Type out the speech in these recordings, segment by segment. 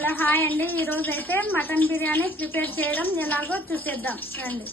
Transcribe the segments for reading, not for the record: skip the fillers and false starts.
Hello hi అండి. ఈరోజు అయితే మటన్ బిర్యానీ ప్రిపేర్ చేయడం ఎలాగో చూసేద్దాం రండి.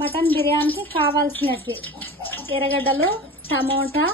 మటన్ బిర్యానీకి కావాల్సినవి ఎర్రగడ్డలు, టమోటా,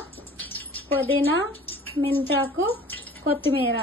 పుదీనా, మెంతాకు, కొత్తిమీర,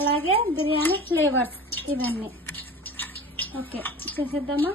అలాగే బిర్యానీ ఫ్లేవర్స్ ఇవన్నీ. ఓకే చూసేద్దామా.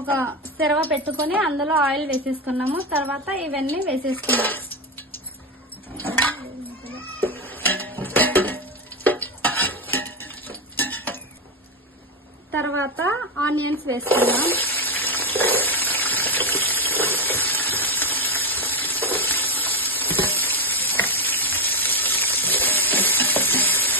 ఒక సెరవ పెట్టుకొని అందులో ఆయిల్ వేసేసుకున్నాము. తర్వాత ఇవన్నీ వేసేసుకున్నాము. తర్వాత ఆనియన్స్ వేసుకున్నాం.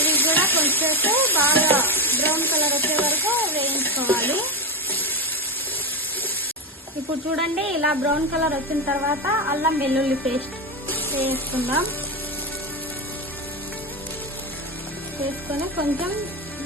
ఇది కూడా కొంచెంసేపు బాగా బ్రౌన్ కలర్ వచ్చే వరకు వేయించుకోవాలి. ఇప్పుడు చూడండి, ఇలా బ్రౌన్ కలర్ వచ్చిన తర్వాత అల్లం వెల్లుల్లి పేస్ట్ వేసుకుందాం. వేసుకొని కొంచెం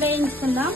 వేయించుకుందాం.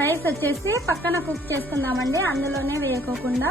రైస్ వచ్చేసి పక్కన కుక్ చేసుకుందామండి, అందులోనే వేయకోకుండా.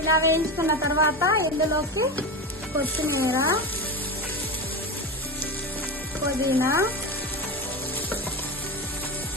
ఇలా వేయించుకున్న తర్వాత ఇందులోకి కొత్తిమీర, పుదీనా,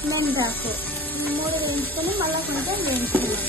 మెంతాకు 3 వేయించుకొని మళ్ళీ కొంచెం వేయించుకున్నాం.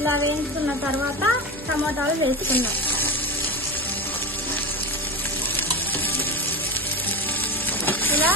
ఇలా వేయించుకున్న తర్వాత టమాటాలు వేసుకున్నాం. ఇలా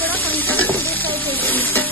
కూడా కొంచెం డీప్ ఫ్రై చేసుకున్నాం.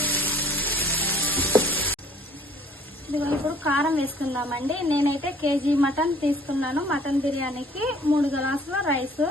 ఇదిగో ఇప్పుడు కారం వేసుకుందామండి. నేనైతే కేజీ మటన్ తీసుకున్నాను. మటన్ బిర్యానీకి 3 గ్లాసుల రైస్,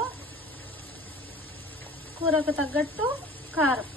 కూరకు తగ్గట్టు కారం,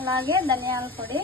అలాగే ధనియాల పొడి,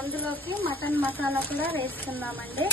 అందులోకి మటన్ మసాలా కూడా వేసుకుందామండి.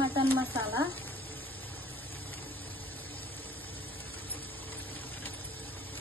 మటన్ మసాలా,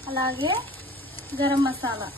అలాగే గరం మసాలా,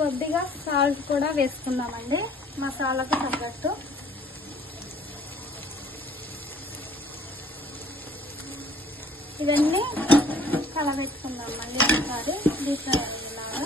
కొద్దిగా సాల్ట్ కూడా వేసుకుందామండి మసాలాకు తగ్గట్టు. ఇవన్నీ కలబెట్టుకుందాం మళ్ళీ ఒకసారి డీప్ ఫ్రై అయ్యేలాగా.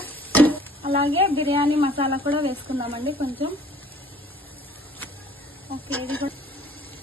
అలాగే బిర్యానీ మసాలా కూడా వేసుకుందామండి కొంచెం. ఓకే, ఇది కూడా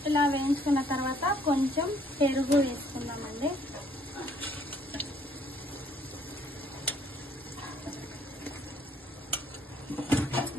ఇలా వేయించుకున్న తర్వాత కొంచెం పెరుగు వేసుకుందామండి.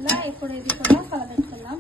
ఇలా ఇప్పుడు ఇది కూడా కలబెట్టుకుందాం.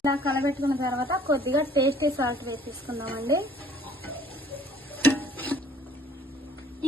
ఇలా కలబెట్టుకున్న తర్వాత కొద్దిగా టేస్టీ సాల్ట్ వేసేసుకుందామండి.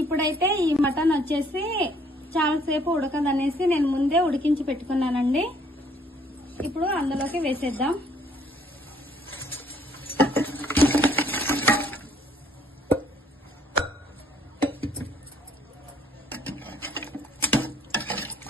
ఇప్పుడైతే ఈ మటన్ వచ్చేసి చాలాసేపు ఉడకదనేసి నేను ముందే ఉడికించి పెట్టుకున్నానండి. ఇప్పుడు అందులోకి వేసేద్దాం.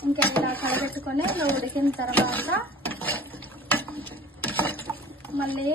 ఇంకా ఇలా కలబెట్టుకొని ఇలా ఉడికిన తర్వాత మళ్ళీ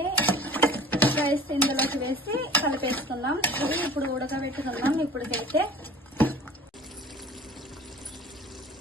రైస్ ఇందులోకి వేసి కలిపేసుకుందాం. ఇది ఇప్పుడు ఉడకబెట్టుకుందాం. ఇప్పటికైతే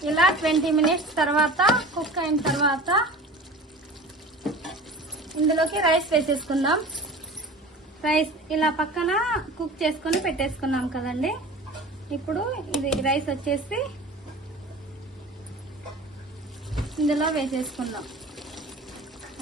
ఇలా 20 మినిట్స్ తర్వాత కుక్ అయిన తర్వాత ఇందులోకి రైస్ వేసేసుకుందాం. రైస్ ఇలా పక్కన కుక్ చేసుకొని పెట్టేసుకున్నాం కదండి. ఇప్పుడు ఇది రైస్ వచ్చేసి ఇందులో వేసేసుకుందాం.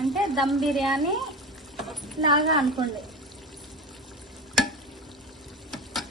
అంటే దమ్ బిర్యానీ లాగా అనుకోండి.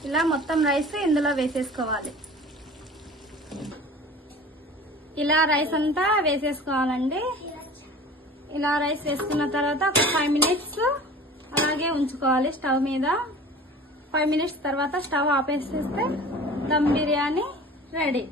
ఇలా మొత్తం రైస్ ఇందులో వేసేసుకోవాలి. ఇలా రైస్ అంతా వేసేసుకోవాలండి. ఇలా రైస్ వేసుకున్న తర్వాత ఒక 5 మినిట్స్ అలాగే ఉంచుకోవాలి స్టవ్ మీద. 5 మినిట్స్ తర్వాత స్టవ్ ఆపేసేస్తే దమ్ బిర్యానీ రెడీ.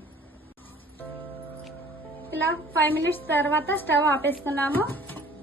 ఇలా 5 మినిట్స్ తర్వాత స్టవ్ ఆపేసుకున్నాము.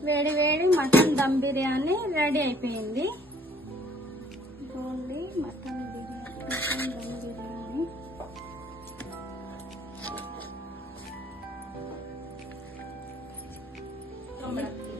వేడి వేడి మటన్ దమ్ బిర్యానీ రెడీ అయిపోయింది. మటన్ దమ్ బిర్యానీ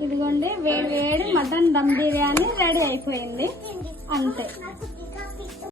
ఇదిగోండి, వేడి వేడి మటన్ దమ్ బిర్యానీ రెడీ అయిపోయింది. అంతే.